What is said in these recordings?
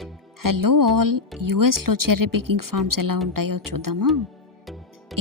Hello all, యూఎస్లో cherry picking forms ఎలా ఉంటాయో చూద్దామా.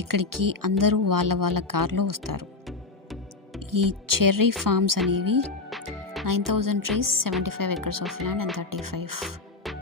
ఇక్కడికి అందరూ వాళ్ళ కార్లో వస్తారు. ఈ చెర్రీ ఫార్మ్స్ అనేవి 9,000 trees, 75 acres of land and 35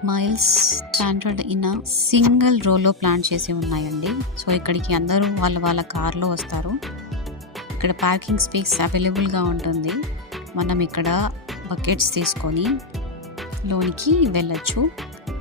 miles planted in a single రోలో ప్లాంట్ చేసి ఉన్నాయండి. సో ఇక్కడికి అందరూ వాళ్ళ కార్లో వస్తారు. ఇక్కడ పార్కింగ్ స్పేస్ అవైలబుల్గా ఉంటుంది. మనం ఇక్కడ బకెట్స్ తీసుకొని లోనికి వెళ్ళచ్చు.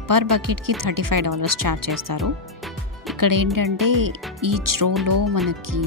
పర్ బకెట్కి $35 ఛార్జ్ చేస్తారు. ఇక్కడ ఏంటంటే ఈచ్ రోలో మనకి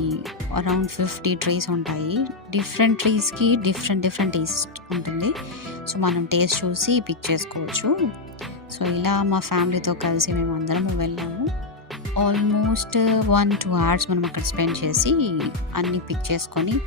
అరౌండ్ 50 ట్రీస్ ఉంటాయి. డిఫరెంట్ ట్రీస్కి డిఫరెంట్ టేస్ట్ ఉంటుంది. సో మనం టేస్ట్ చూసి పిక్ చేసుకోవచ్చు. సో ఇలా మా ఫ్యామిలీతో కలిసి మేము అందరము వెళ్ళాము. ఆల్మోస్ట్ 1-2 hours మనం అక్కడ స్పెండ్ చేసి అన్నీ పిక్ చేసుకొని,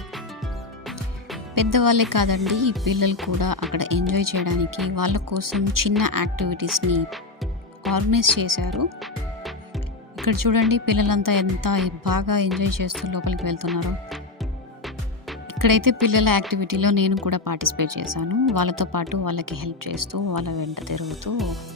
పెద్దవాళ్ళే కాదండి, పిల్లలు కూడా అక్కడ ఎంజాయ్ చేయడానికి వాళ్ళ కోసం చిన్న యాక్టివిటీస్ని ఆర్గనైజ్ చేశారు. ఇక్కడ చూడండి, పిల్లలంతా ఎంత బాగా ఎంజాయ్ చేస్తూ లోపలికి వెళ్తున్నారు. ఇక్కడైతే పిల్లల యాక్టివిటీలో నేను కూడా పార్టిసిపేట్ చేశాను. వాళ్ళతో పాటు వాళ్ళకి హెల్ప్ చేస్తూ, వాళ్ళ వెంట తిరుగుతూ,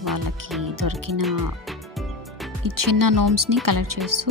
వాళ్ళకి దొరికిన ఈ చిన్న నోమ్స్ని కలెక్ట్ చేస్తూ,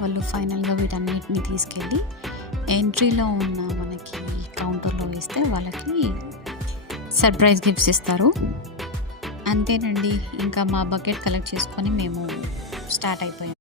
వాళ్ళు ఫైనల్గా వీటన్నిటిని తీసుకెళ్ళి ఎంట్రీలో ఉన్న మనకి కౌంటర్లో వేస్తే వాళ్ళకి సర్ప్రైజ్ గిఫ్ట్స్ ఇస్తారు. అంతేనండి, ఇంకా మా బకెట్ కలెక్ట్ చేసుకొని మేము స్టార్ట్ అయిపోయాం.